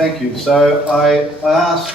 thank you. So I asked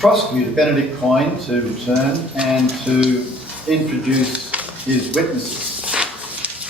Prosecutor Benedict Coyne to return and to introduce his witnesses.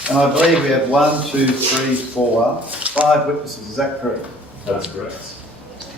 And I believe we have 5 witnesses. Is that correct? That's correct.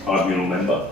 Tribunal member.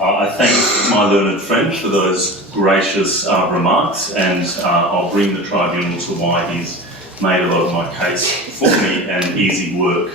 I thank my learned friend for those gracious remarks, and I'll bring the tribunal to why he's made a lot of my case for me and easy work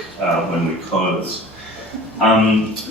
when we close.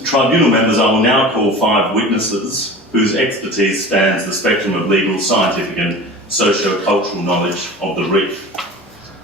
Tribunal members, I will now call 5 witnesses whose expertise spans the spectrum of legal, scientific and socio-cultural knowledge of the reef.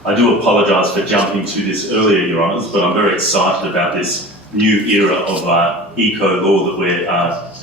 I do apologise for jumping to this earlier, Your Honours, but I'm very excited about this new era of eco-law that we're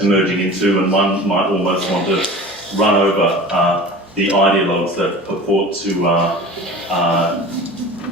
emerging into, and one might almost want to run over the ideologues that purport to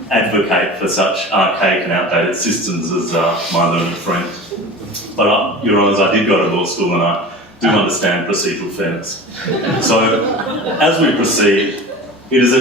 advocate for such archaic and outdated systems as my learned friend. But Your Honours, I did go to law school and I do understand procedural fairness. So, as we proceed, it is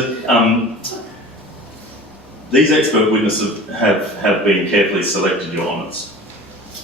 these expert witnesses have been carefully selected, Your Honours.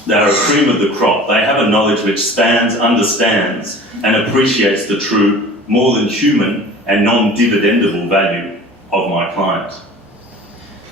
They are a cream of the crop. They have a knowledge which spans, understands and appreciates the true, more than human and non-dividendable value of my client.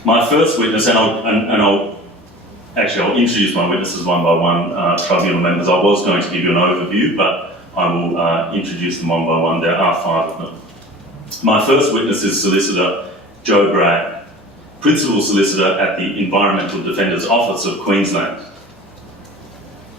My first witness, and I'll introduce my witnesses one by one, tribunal members. I was going to give you an overview, but I will introduce them one by one. There are 5 of them. My first witness is Solicitor Joe Bragg, Principal Solicitor at the Environmental Defenders Office of Queensland.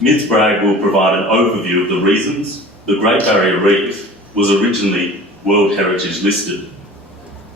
Ms Bragg will provide an overview of the reasons the Great Barrier Reef was originally World Heritage listed.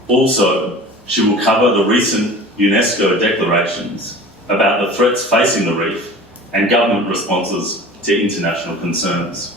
Also, she will cover the recent UNESCO declarations about the threats facing the reef and government responses to international concerns.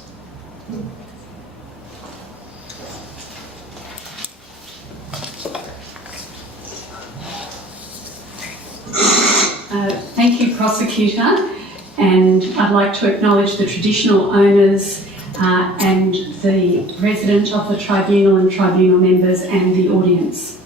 Thank you, Prosecutor, and I'd like to acknowledge the traditional owners and the President of the Tribunal and Tribunal members and the audience.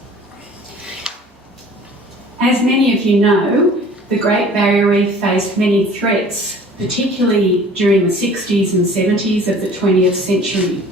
As many of you know, the Great Barrier Reef faced many threats, particularly during the 60s and 70s of the 20th century.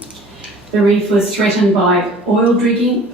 The reef was threatened by oil drilling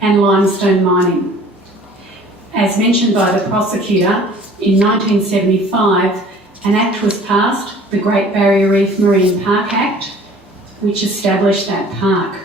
and limestone mining. As mentioned by the prosecutor, in 1975, an act was passed, the Great Barrier Reef Marine Park Act, which established that park.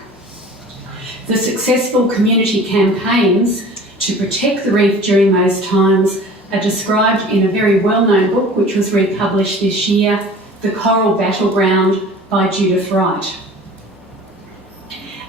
The successful community campaigns to protect the reef during those times are described in a very well-known book which was republished this year, The Coral Battleground by Judith Wright.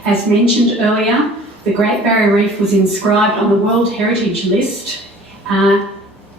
As mentioned earlier, the Great Barrier Reef was inscribed on the World Heritage List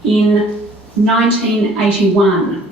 in 1981.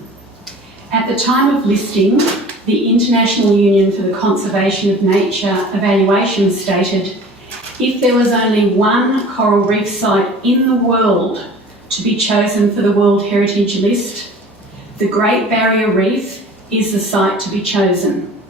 At the time of listing, the International Union for the Conservation of Nature evaluation stated, if there was only one coral reef site in the world to be chosen for the World Heritage List, the Great Barrier Reef is the site to be chosen.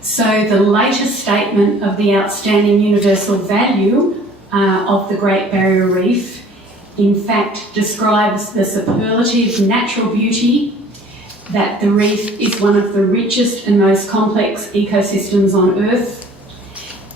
So the latest statement of the outstanding universal value of the Great Barrier Reef in fact describes the superlative natural beauty that the reef is one of the richest and most complex ecosystems on Earth,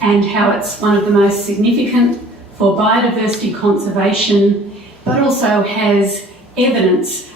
and how it's one of the most significant for biodiversity conservation, but also has evidence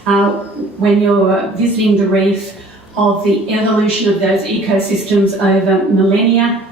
when you're visiting the reef of the evolution of those ecosystems over millennia,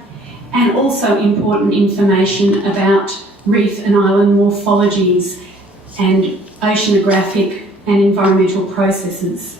and also important information about reef and island morphologies and oceanographic and environmental processes.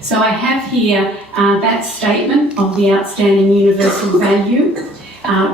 So I have here that statement of the outstanding universal value,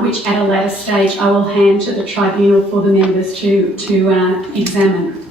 which at a later stage I will hand to the tribunal for the members to examine.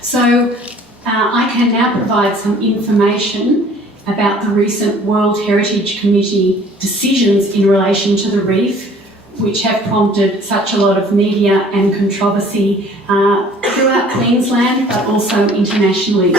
So I can now provide some information about the recent World Heritage Committee decisions in relation to the reef, which have prompted such a lot of media and controversy throughout Queensland, but also internationally.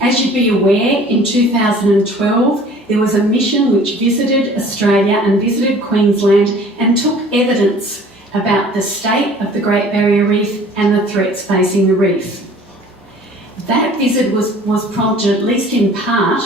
As you'd be aware, in 2012, there was a mission which visited Australia and visited Queensland and took evidence about the state of the Great Barrier Reef and the threats facing the reef. That visit was prompted, at least in part,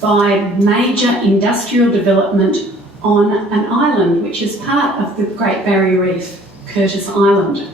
by major industrial development on an island which is part of the Great Barrier Reef, Curtis Island.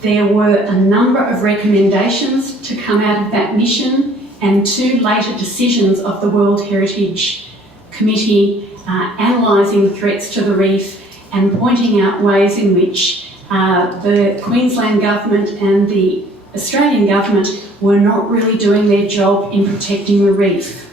There were a number of recommendations to come out of that mission and 2 later decisions of the World Heritage Committee analysing threats to the reef and pointing out ways in which the Queensland Government and the Australian Government were not really doing their job in protecting the reef.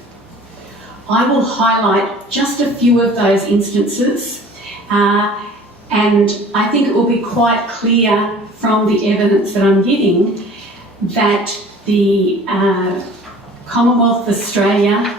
I will highlight just a few of those instances, and I think it will be quite clear from the evidence that I'm giving that the Commonwealth of Australia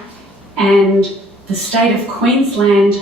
and the state of Queensland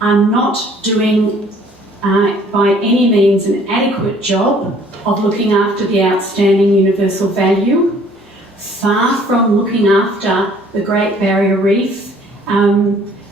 are not doing by any means an adequate job of looking after the outstanding universal value, far from looking after the Great Barrier Reef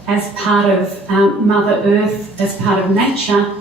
as part of Mother Earth, as part of nature.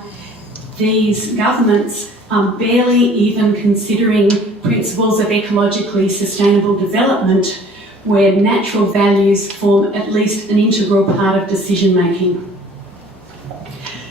These governments are barely even considering principles of ecologically sustainable development, where natural values form at least an integral part of decision making.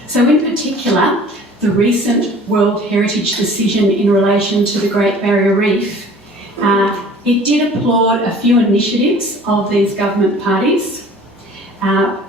So in particular, the recent World Heritage decision in relation to the Great Barrier Reef, it did applaud a few initiatives of these government parties.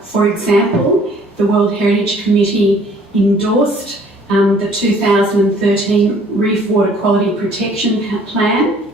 For example, the World Heritage Committee endorsed the 2013 Reef Water Quality Protection Plan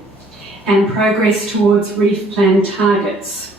and progress towards reef plan targets.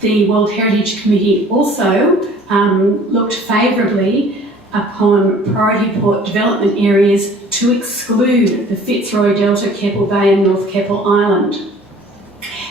The World Heritage Committee also looked favourably upon priority port development areas to exclude the Fitzroy Delta, Keppel Bay and North Keppel Island.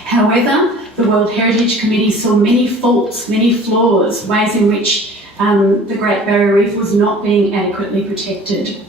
However, the World Heritage Committee saw many faults, many flaws, ways in which the Great Barrier Reef was not being adequately protected.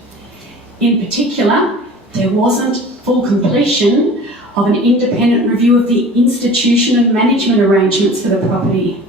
In particular, there wasn't full completion of an independent review of the institution and management arrangements for the property.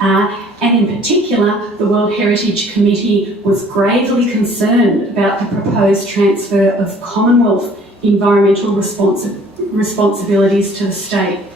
And in particular, the World Heritage Committee was gravely concerned about the proposed transfer of Commonwealth environmental responsibilities to the state.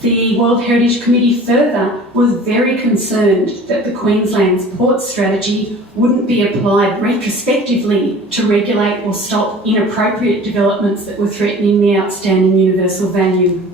The World Heritage Committee further was very concerned that the Queensland's port strategy wouldn't be applied retrospectively to regulate or stop inappropriate developments that were threatening the outstanding universal value.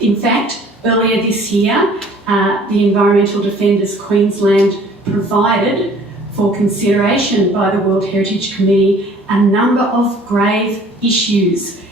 In fact, earlier this year, the Environmental Defenders Queensland provided for consideration by the World Heritage Committee a number of grave issues,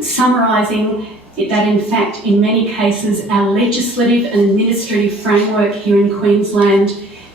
summarising that in fact in many cases our legislative and administrative framework here in Queensland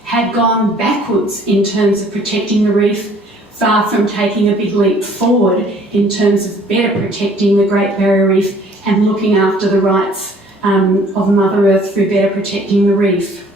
had gone backwards in terms of protecting the reef, far from taking a big leap forward in terms of better protecting the Great Barrier Reef and looking after the rights of Mother Earth through better protecting the reef.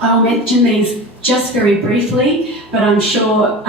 I'll mention these just very briefly, but I'm sure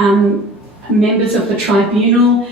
members of the Tribunal,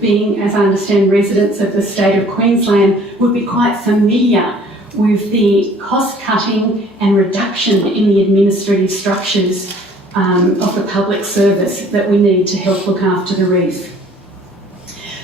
being, as I understand, residents of the state of Queensland, would be quite familiar with the cost-cutting and reduction in the administrative structures of the public service that we need to help look after the reef.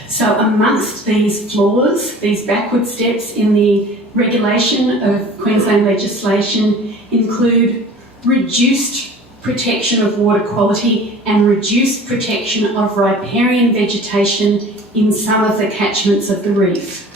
So amongst these flaws, these backward steps in the regulation of Queensland legislation include reduced protection of water quality and reduced protection of riparian vegetation in some of the catchments of the reef.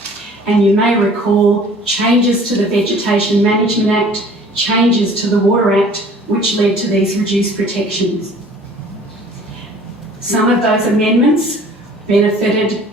And you may recall changes to the Vegetation Management Act, changes to the Water Act, which led to these reduced protections. Some of those amendments benefited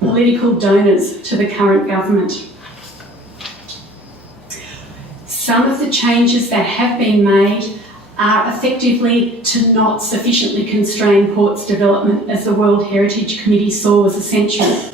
political donors to the current government. Some of the changes that have been made are effectively to not sufficiently constrain ports development, as the World Heritage Committee saw was essential.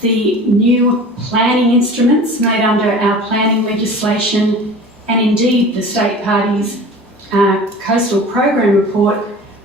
The new planning instruments made under our planning legislation, and indeed the State Party's Coastal Program report,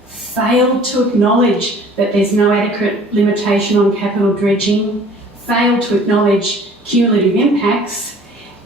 failed to acknowledge that there's no adequate limitation on capital dredging, failed to acknowledge cumulative impacts,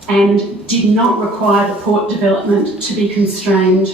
and did not require the port development to be constrained.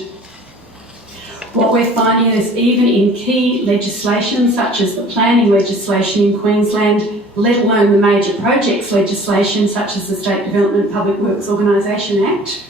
What we're finding is even in key legislation, such as the planning legislation in Queensland, let alone the major projects legislation, such as the State Development Public Works Organisation Act,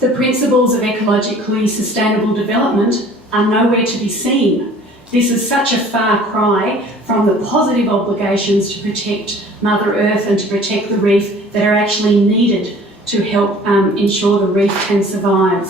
the principles of ecologically sustainable development are nowhere to be seen. This is such a far cry from the positive obligations to protect Mother Earth and to protect the reef that are actually needed to help ensure the reef can survive.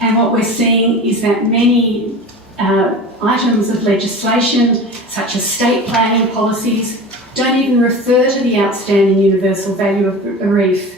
And what we're seeing is that many items of legislation, such as state planning policies, don't even refer to the outstanding universal value of a reef,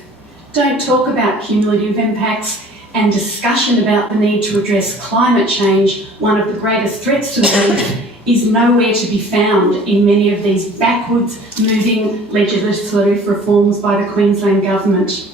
don't talk about cumulative impacts, and discussion about the need to address climate change, one of the greatest threats to the reef, is nowhere to be found in many of these backwards moving legislative reforms by the Queensland Government.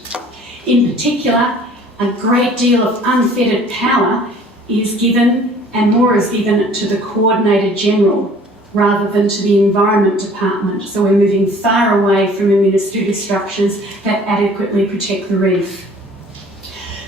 In particular, a great deal of unfettered power is given, and more is given, to the Coordinator General rather than to the Environment Department. So we're moving far away from administrative structures that adequately protect the reef.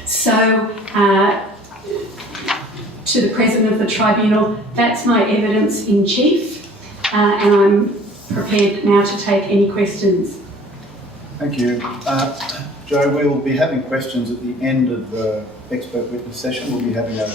So, to the President of the Tribunal, that's my evidence in chief, and I'm prepared now to take any questions. Thank you. Joe, we will be having questions at the end of the expert witness session. We'll be having a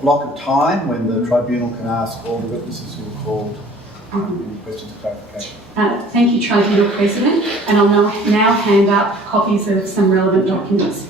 block of time when the Tribunal can ask all the witnesses who are called any questions of clarification. Thank you, Tribunal President, and I'll now hand up copies of some relevant documents.